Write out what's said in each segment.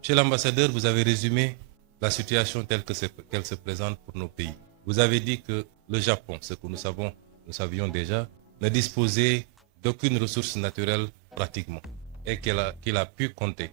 Monsieur l'ambassadeur, vous avez résumé la situation qu'elle se présente pour nos pays. Vous avez dit que le Japon, ce que nous savions déjà, ne disposait d'aucune ressource naturelle pratiquement et qu'il a pu compter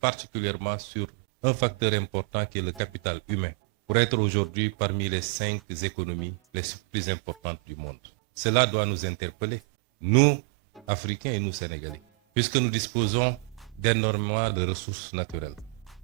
particulièrement sur un facteur important qui est le capital humain pour être aujourd'hui parmi les 5 économies les plus importantes du monde. Cela doit nous interpeller, nous, Africains et nous, Sénégalais, puisque nous disposons d'énormément de ressources naturelles,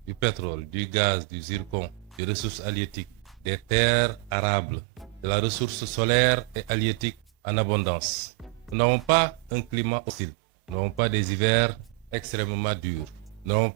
du pétrole, du gaz, du zircon, des ressources halieutiques, des terres arables, de la ressource solaire et halieutique en abondance. Nous n'avons pas un climat hostile, nous n'avons pas des hivers extrêmement durs, nous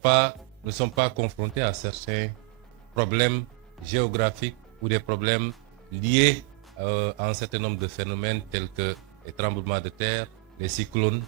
ne sommes pas confrontés à certains problèmes géographiques ou des problèmes liés à un certain nombre de phénomènes tels que les tremblements de terre, les cyclones,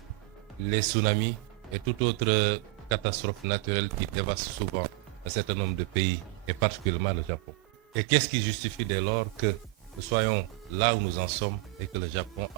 les tsunamis et toute autre catastrophe naturelle qui dévaste souvent un certain nombre de pays et particulièrement le Japon. Et qu'est-ce qui justifie dès lors que nous soyons là où nous en sommes et que le Japon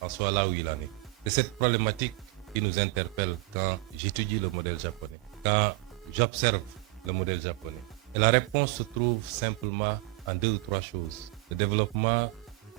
en soit là où il en est? C'est cette problématique qui nous interpelle quand j'étudie le modèle japonais, quand j'observe le modèle japonais. Et la réponse se trouve simplement en 2 ou 3 choses. Le développement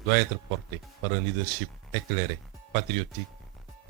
doit être porté par un leadership éclairé, patriotique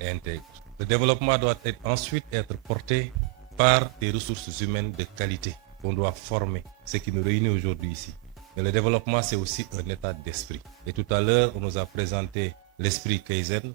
et intègre. Le développement doit ensuite être porté par des ressources humaines de qualité qu'on doit former, ce qui nous réunit aujourd'hui ici. Mais le développement, c'est aussi un état d'esprit. Et tout à l'heure, on nous a présenté l'esprit Kaizen,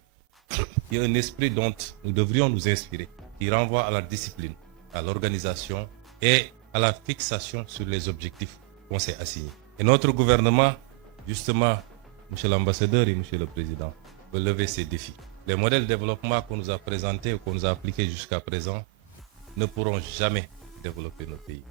qui est un esprit dont nous devrions nous inspirer, qui renvoie à la discipline, à l'organisation et à la fixation sur les objectifs qu'on s'est assignés. Et notre gouvernement, justement, Monsieur l'ambassadeur et Monsieur le Président, veut lever ces défis. Les modèles de développement qu'on nous a présentés ou qu'on nous a appliqués jusqu'à présent ne pourront jamais développer nos pays.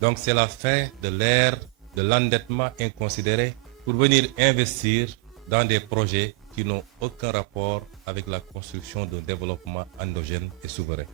Donc c'est la fin de l'ère de l'endettement inconsidéré pour venir investir dans des projets qui n'ont aucun rapport avec la construction d'un développement endogène et souverain.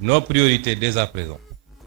Nos priorités dès à présent,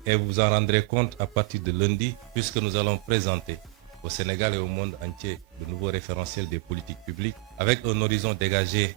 et vous en rendrez compte à partir de lundi, puisque nous allons présenter au Sénégal et au monde entier de nouveaux référentiels des politiques publiques avec un horizon dégagé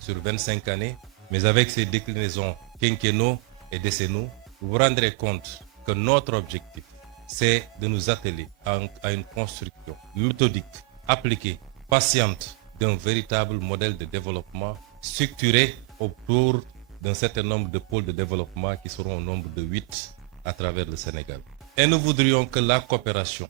sur 25 années, mais avec ses déclinaisons quinquennaux et décennaux, vous vous rendrez compte que notre objectif, c'est de nous atteler à une construction méthodique, appliquée, patiente d'un véritable modèle de développement structuré autour d'un certain nombre de pôles de développement qui seront au nombre de 8 à travers le Sénégal. Et nous voudrions que la coopération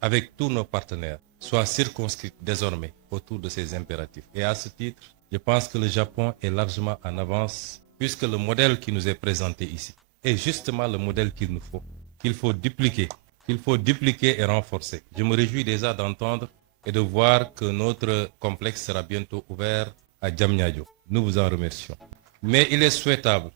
avec tous nos partenaires soit circonscrite désormais autour de ces impératifs. Et à ce titre, je pense que le Japon est largement en avance puisque le modèle qui nous est présenté ici est justement le modèle qu'il faut dupliquer et renforcer. Je me réjouis déjà d'entendre et de voir que notre complexe sera bientôt ouvert à Diamniadio. Nous vous en remercions. Mais il est souhaitable,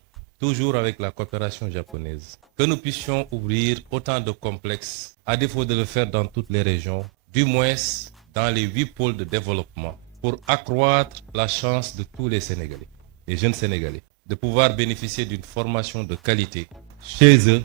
toujours avec la coopération japonaise, que nous puissions ouvrir autant de complexes, à défaut de le faire dans toutes les régions, du moins dans les 8 pôles de développement, pour accroître la chance de tous les Sénégalais, les jeunes Sénégalais, de pouvoir bénéficier d'une formation de qualité chez eux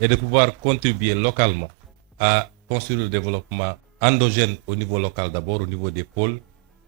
et de pouvoir contribuer localement à construire le développement endogène au niveau local d'abord, au niveau des pôles,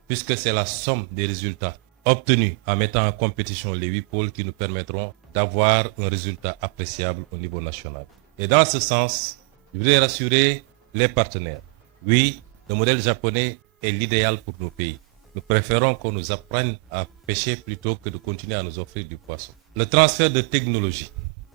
puisque c'est la somme des résultats obtenus en mettant en compétition les 8 pôles qui nous permettront d'avoir un résultat appréciable au niveau national. Et dans ce sens, je voudrais rassurer les partenaires. Oui, le modèle japonais est l'idéal pour nos pays. Nous préférons qu'on nous apprenne à pêcher plutôt que de continuer à nous offrir du poisson. Le transfert de technologie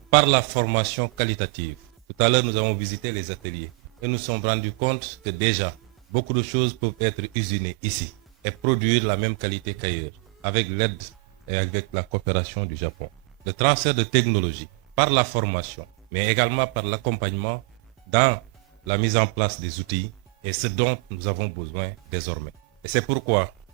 par la formation qualitative. Tout à l'heure, nous avons visité les ateliers et nous sommes rendus compte que déjà, beaucoup de choses peuvent être usinées ici et produire la même qualité qu'ailleurs, avec l'aide et avec la coopération du Japon. Le transfert de technologie par la formation, mais également par l'accompagnement dans la mise en place des outils est ce dont nous avons besoin désormais. Et c'est pourquoi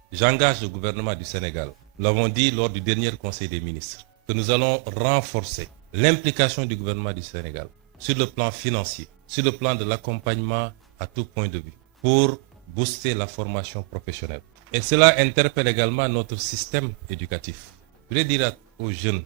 j'engage le gouvernement du Sénégal, nous l'avons dit lors du dernier Conseil des ministres, que nous allons renforcer l'implication du gouvernement du Sénégal sur le plan financier, sur le plan de l'accompagnement à tout point de vue, pour booster la formation professionnelle. Et cela interpelle également notre système éducatif. Je voudrais dire aux jeunes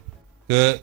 que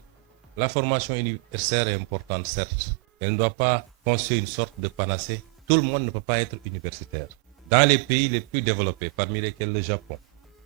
la formation universitaire est importante, certes. Elle ne doit pas constituer une sorte de panacée. Tout le monde ne peut pas être universitaire. Dans les pays les plus développés, parmi lesquels le Japon,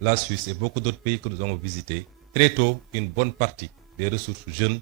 la Suisse et beaucoup d'autres pays que nous avons visités, très tôt, une bonne partie des ressources jeunes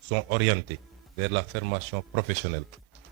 sont orientées vers la formation professionnelle,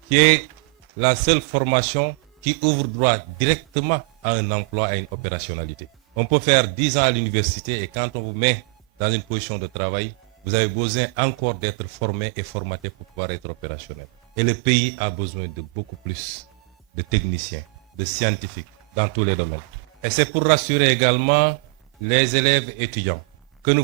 qui est la seule formation qui ouvre droit directement à un emploi, à une opérationnalité. On peut faire 10 ans à l'université et quand on vous met dans une position de travail, vous avez besoin encore d'être formé et formaté pour pouvoir être opérationnel. Et le pays a besoin de beaucoup plus de techniciens, de scientifiques dans tous les domaines. Et c'est pour rassurer également les élèves étudiants que nous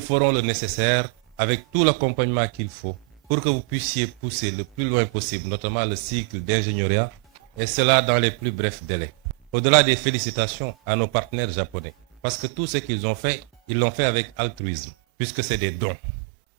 ferons le nécessaire avec tout l'accompagnement qu'il faut pour que vous puissiez pousser le plus loin possible, notamment le cycle d'ingénierie, et cela dans les plus brefs délais. Au-delà des félicitations à nos partenaires japonais, parce que tout ce qu'ils ont fait, ils l'ont fait avec altruisme, puisque c'est des dons.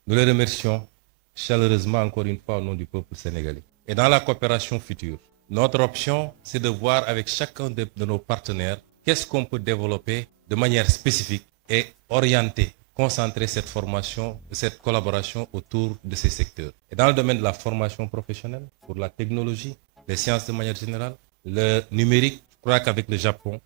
Nous les remercions chaleureusement encore une fois au nom du peuple sénégalais. Et dans la coopération future, notre option, c'est de voir avec chacun de nos partenaires qu'est-ce qu'on peut développer de manière spécifique et orientée, concentrer cette formation, cette collaboration autour de ces secteurs. Et dans le domaine de la formation professionnelle, pour la technologie, les sciences de manière générale, le numérique, je crois qu'avec le Japon,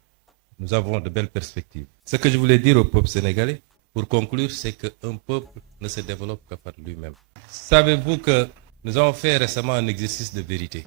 nous avons de belles perspectives. Ce que je voulais dire au peuple sénégalais, pour conclure, c'est qu'un peuple ne se développe que par lui-même. Savez-vous que nous avons fait récemment un exercice de vérité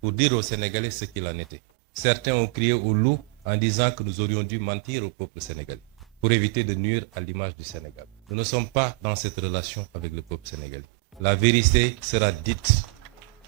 pour dire aux Sénégalais ce qu'il en était. Certains ont crié au loup en disant que nous aurions dû mentir au peuple sénégalais pour éviter de nuire à l'image du Sénégal. Nous ne sommes pas dans cette relation avec le peuple sénégalais. La vérité sera dite,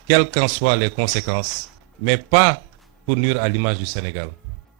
quelles qu'en soient les conséquences, mais pas pour nuire à l'image du Sénégal,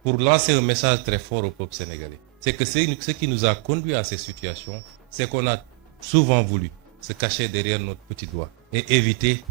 pour lancer un message très fort au peuple sénégalais. C'est que ce qui nous a conduit à ces situations, c'est qu'on a souvent voulu se cacher derrière notre petit doigt et éviter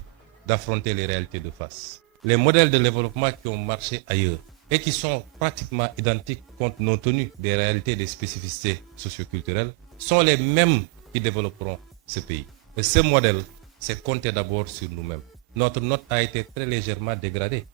d'affronter les réalités de face. Les modèles de développement qui ont marché ailleurs et qui sont pratiquement identiques compte tenu des réalités et des spécificités socioculturelles sont les mêmes qui développeront ce pays. Et ce modèle, c'est compter d'abord sur nous-mêmes. Notre note a été très légèrement dégradée.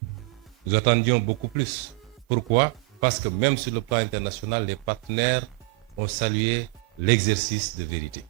Nous attendions beaucoup plus. Pourquoi? Parce que même sur le plan international, les partenaires ont salué l'exercice de vérité.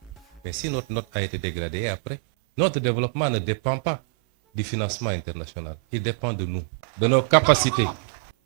Mais si notre note a été dégradée après, notre développement ne dépend pas du financement international. Il dépend de nous, de nos capacités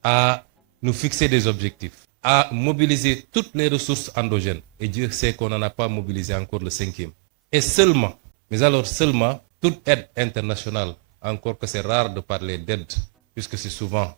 à nous fixer des objectifs, à mobiliser toutes les ressources endogènes. Et Dieu sait qu'on n'en a pas mobilisé encore le 5e. Et seulement, mais alors seulement, toute aide internationale, encore que c'est rare de parler d'aide, puisque c'est souvent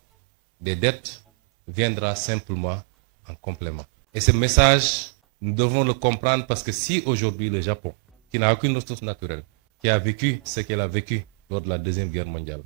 des dettes, viendra simplement en complément. Et ce message, nous devons le comprendre parce que si aujourd'hui le Japon, qui n'a aucune ressource naturelle, qui a vécu ce qu'elle a vécu lors de la Deuxième Guerre mondiale,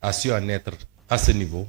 a su en être à ce niveau,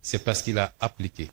c'est parce qu'il a appliqué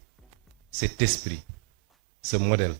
cet esprit, ce modèle,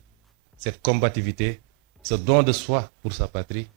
cette combativité, ce don de soi pour sa patrie,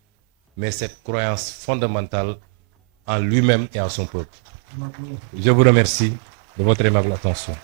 mais cette croyance fondamentale en lui-même et en son peuple. Je vous remercie de votre aimable attention.